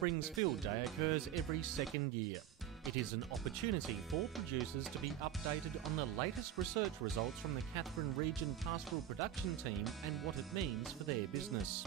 Springs Field Day occurs every second year. It is an opportunity for producers to be updated on the latest research results from the Katherine Region Pastoral Production Team and what it means for their business.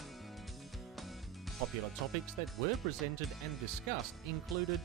Popular topics that were presented and discussed included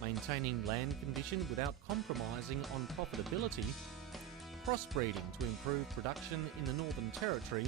maintaining land condition without compromising on profitability, crossbreeding to improve production in the Northern Territory,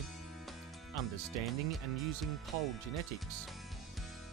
understanding and using poll genetics,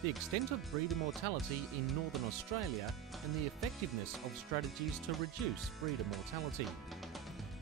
the extent of breeder mortality in Northern Australia and the effectiveness of strategies to reduce breeder mortality,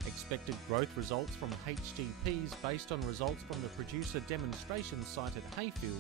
expected growth results from HTPs based on results from the producer demonstration site at Hayfield,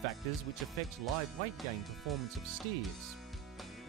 factors which affect live weight gain performance of steers,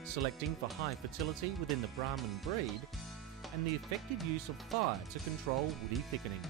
selecting for high fertility within the Brahman breed, and the effective use of fire to control woody thickening.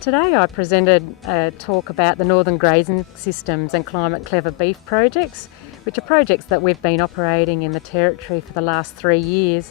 Today I presented a talk about the Northern Grazing Systems and Climate Clever Beef projects, which are projects that we've been operating in the Territory for the last 3 years.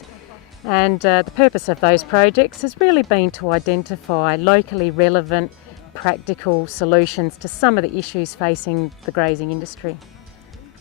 And the purpose of those projects has really been to identify locally relevant, practical solutions to some of the issues facing the grazing industry.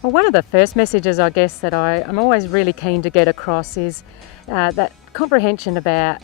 Well, one of the first messages I guess that I'm always really keen to get across is that comprehension about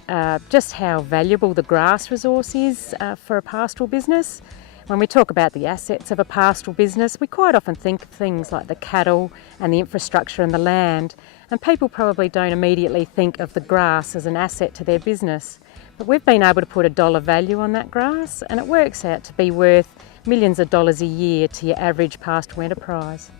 just how valuable the grass resource is for a pastoral business. When we talk about the assets of a pastoral business, we quite often think of things like the cattle and the infrastructure and the land, and people probably don't immediately think of the grass as an asset to their business. But we've been able to put a dollar value on that grass, and it works out to be worth millions of dollars a year to your average pastoral enterprise.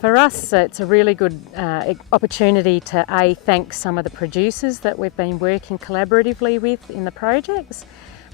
For us, it's a really good opportunity to thank some of the producers that we've been working collaboratively with in the projects,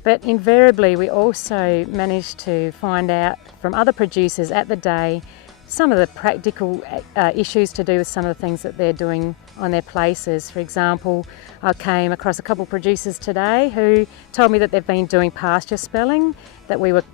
but invariably we also managed to find out from other producers at the day some of the practical issues to do with some of the things that they're doing on their places. For example, I came across a couple of producers today who told me that they've been doing pasture spelling that we were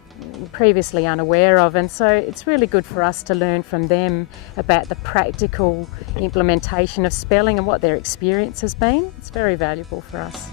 previously unaware of, and so it's really good for us to learn from them about the practical implementation of spelling and what their experience has been. It's very valuable for us.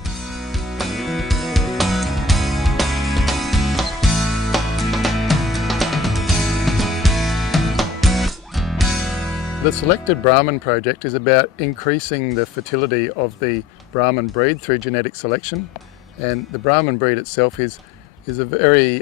The Selected Brahman project is about increasing the fertility of the Brahman breed through genetic selection, and the Brahman breed itself is a very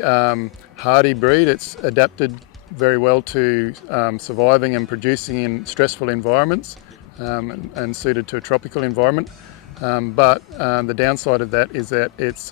hardy breed. It's adapted very well to surviving and producing in stressful environments and suited to a tropical environment. But the downside of that is that it's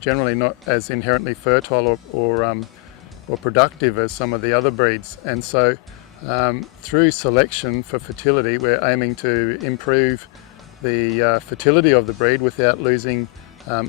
generally not as inherently fertile or productive as some of the other breeds. And so through selection for fertility, we're aiming to improve the fertility of the breed without losing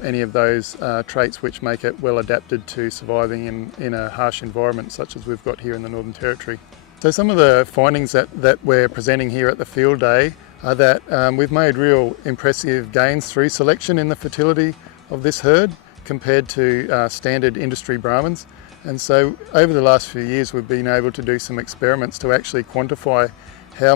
any of those traits which make it well adapted to surviving in a harsh environment such as we've got here in the Northern Territory. So some of the findings that we're presenting here at the field day are that we've made real impressive gains through selection in the fertility of this herd compared to standard industry Brahmans. And so over the last few years we've been able to do some experiments to actually quantify how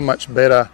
much better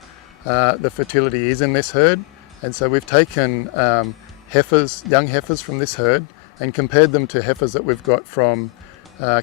the fertility is in this herd. And so we've taken young heifers from this herd and compared them to heifers that we've got from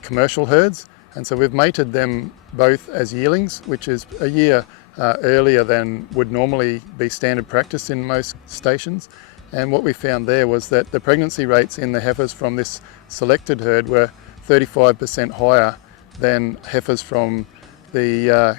commercial herds. And so we've mated them both as yearlings, which is a year earlier than would normally be standard practice in most stations. And what we found there was that the pregnancy rates in the heifers from this selected herd were 35% higher than heifers from the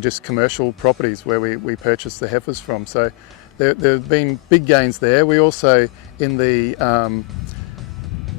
just commercial properties where we purchased the heifers from. So there have been big gains there. We also, in the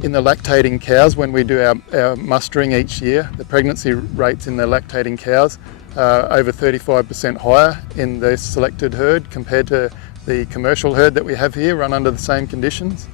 lactating cows, when we do our mustering each year, the pregnancy rates in the lactating cows are over 35% higher in the selected herd compared to the commercial herd that we have here run under the same conditions.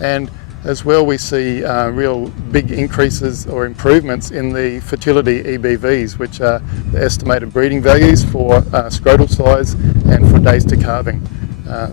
And as well, we see real big increases or improvements in the fertility EBVs, which are the estimated breeding values for scrotal size and for days to calving.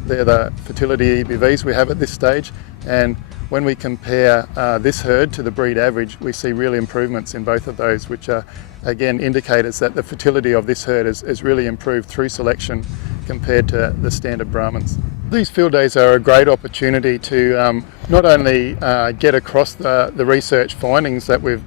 They're the fertility EBVs we have at this stage, and when we compare this herd to the breed average, we see real improvements in both of those, which are again indicators that the fertility of this herd is really improved through selection compared to the standard Brahmins. These field days are a great opportunity to not only get across the research findings that we've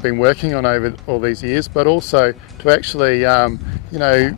been working on over all these years, but also to actually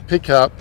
pick up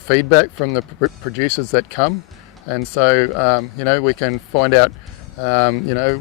feedback from the producers that come, and so we can find out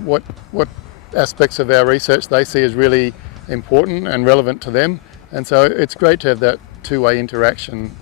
what aspects of our research they see as really important and relevant to them. And so it's great to have that two-way interaction,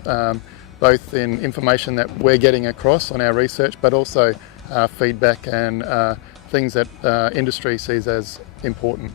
both in information that we're getting across on our research, but also feedback and things that industry sees as important.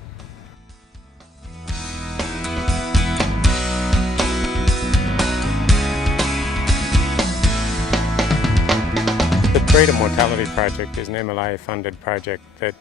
The Breeder Mortality Project is an MLA-funded project that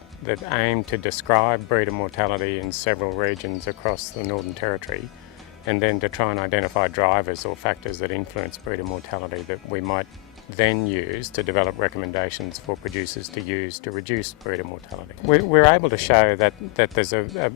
aimed to describe breeder mortality in several regions across the Northern Territory, and then to try and identify drivers or factors that influence breeder mortality that we might then use to develop recommendations for producers to use to reduce breeder mortality. We're able to show that there's a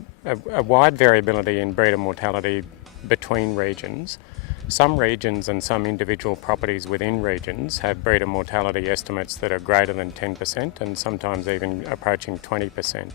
wide variability in breeder mortality between regions. Some regions and some individual properties within regions have breeder mortality estimates that are greater than 10% and sometimes even approaching 20%.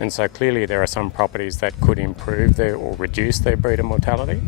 And so clearly there are some properties that could improve or reduce their breeder mortality.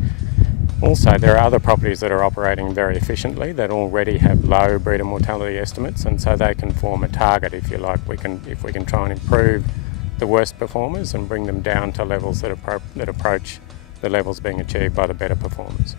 Also, there are other properties that are operating very efficiently that already have low breeder mortality estimates, and so they can form a target, if you like. If we can try and improve the worst performers and bring them down to levels that approach the levels being achieved by the better performers.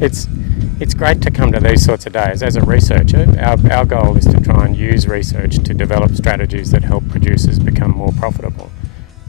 It's great to come to these sorts of days. As a researcher, our goal is to try and use research to develop strategies that help producers become more profitable.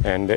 And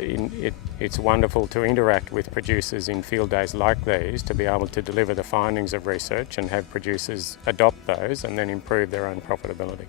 it's wonderful to interact with producers in field days like these to be able to deliver the findings of research and have producers adopt those and then improve their own profitability.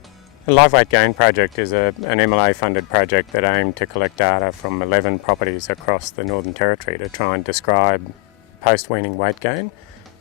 The Live Weight Gain project is an MLA-funded project that aimed to collect data from 11 properties across the Northern Territory to try and describe post-weaning weight gain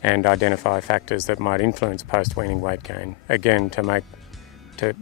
and identify factors that might influence post-weaning weight gain, again to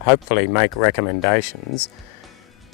hopefully make recommendations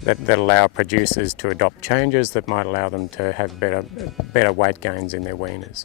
that allow producers to adopt changes that might allow them to have better weight gains in their weaners.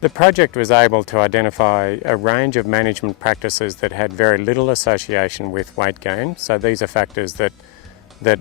The project was able to identify a range of management practices that had very little association with weight gain. So these are factors that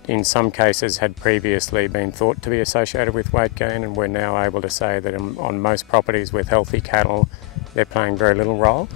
in some cases had previously been thought to be associated with weight gain, and we're now able to say that on most properties with healthy cattle, they're playing very little role.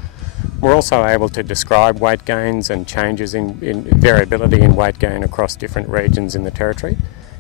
We're also able to describe weight gains and changes in variability in weight gain across different regions in the territory,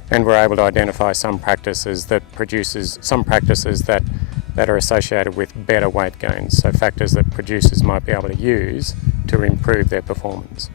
and we're able to identify some practices that are associated with better weight gains, so factors that producers might be able to use to improve their performance.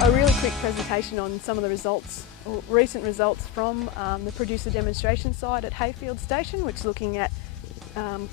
A really quick presentation on some of the results, or recent results from the producer demonstration site at Hayfield Station, which is looking at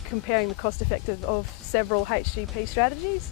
comparing the cost effective of several HGP strategies.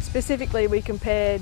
Specifically, we compared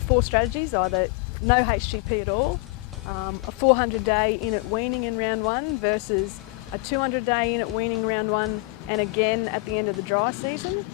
4 strategies, either no HGP at all, a 400-day in-at weaning in round 1 versus a 200-day in-at weaning round 1 and again at the end of the dry season,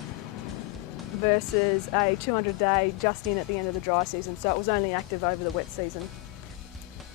versus a 200-day just in at the end of the dry season, so it was only active over the wet season.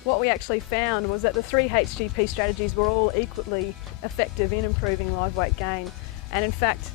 What we actually found was that the 3 HGP strategies were all equally effective in improving live weight gain, and in fact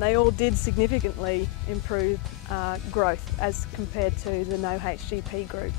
they all did significantly improve growth as compared to the no HGP group.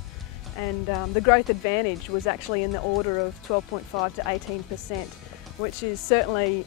And the growth advantage was actually in the order of 12.5 to 18%, which is certainly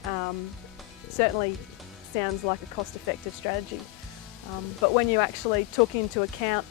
sounds like a cost-effective strategy. But when you actually took into account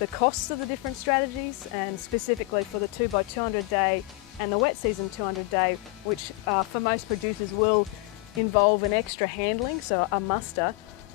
the costs of the different strategies, and specifically for the 2x200 day and the wet season 200 day, which for most producers will involve an extra handling, so a muster,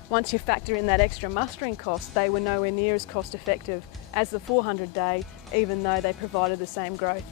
once you factor in that extra mustering cost, they were nowhere near as cost-effective as the 400 day, even though they provided the same growth.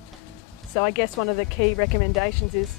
So I guess one of the key recommendations is,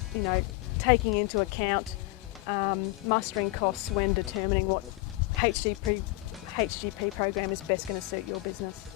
taking into account mustering costs when determining what HGP program is best going to suit your business.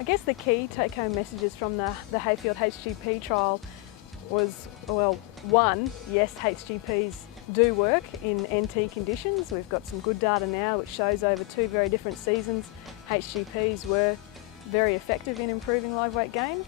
I guess the key take-home messages from the Hayfield HGP trial was, well, one, yes, HGPs do work in NT conditions. We've got some good data now which shows over 2 very different seasons HGPs were very effective in improving live weight gain.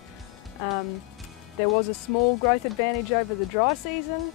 There was a small growth advantage over the dry season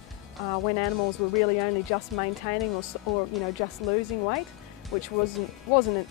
when animals were really only just maintaining or just losing weight, which wasn't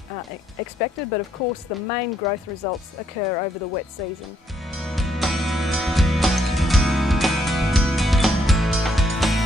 expected, but of course the main growth results occur over the wet season.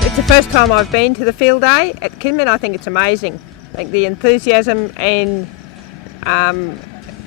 It's the first time I've been to the field day at Kidman. I think it's amazing. I think the enthusiasm and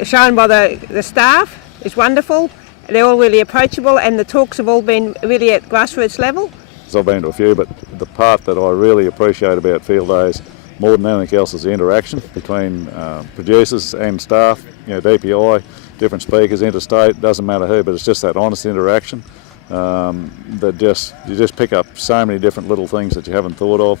shown by the staff is wonderful. They're all really approachable, and the talks have all been really at grassroots level. So I've been to a few, but the part that I really appreciate about field days more than anything else is the interaction between producers and staff, DPI, different speakers, interstate, doesn't matter who, but it's just that honest interaction that you just pick up so many different little things that you haven't thought of,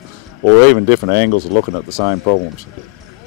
or even different angles of looking at the same problems.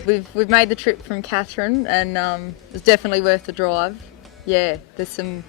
We've made the trip from Katherine, and it's definitely worth the drive. Yeah, there's some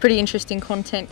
pretty interesting content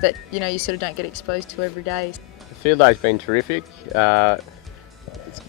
that you sort of don't get exposed to every day. The field day's been terrific. It's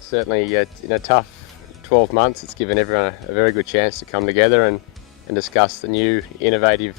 certainly in a tough 12 months, it's given everyone a very good chance to come together and discuss the new innovative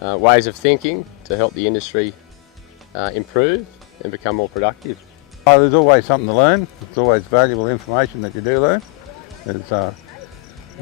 ways of thinking to help the industry improve and become more productive. Oh, there's always something to learn. It's always valuable information that you do learn. There's a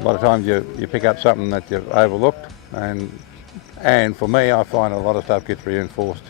lot of times you pick up something that you've overlooked, and for me, I find a lot of stuff gets reinforced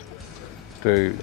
through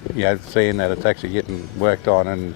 seeing that it's actually getting worked on, and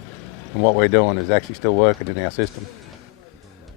what we're doing is actually still working in our system.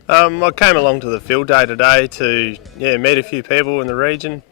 I came along to the field day today to meet a few people in the region.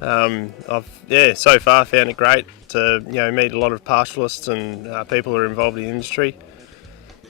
I've so far found it great to meet a lot of pastoralists and people who are involved in the industry.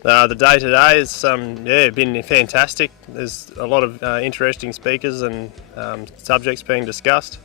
The day today has been fantastic. There's a lot of interesting speakers and subjects being discussed.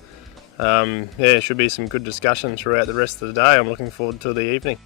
There should be some good discussion throughout the rest of the day. I'm looking forward to the evening.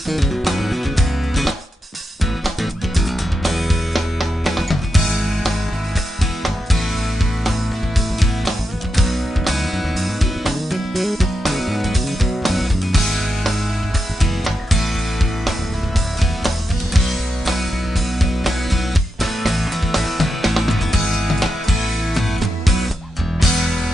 Thank you.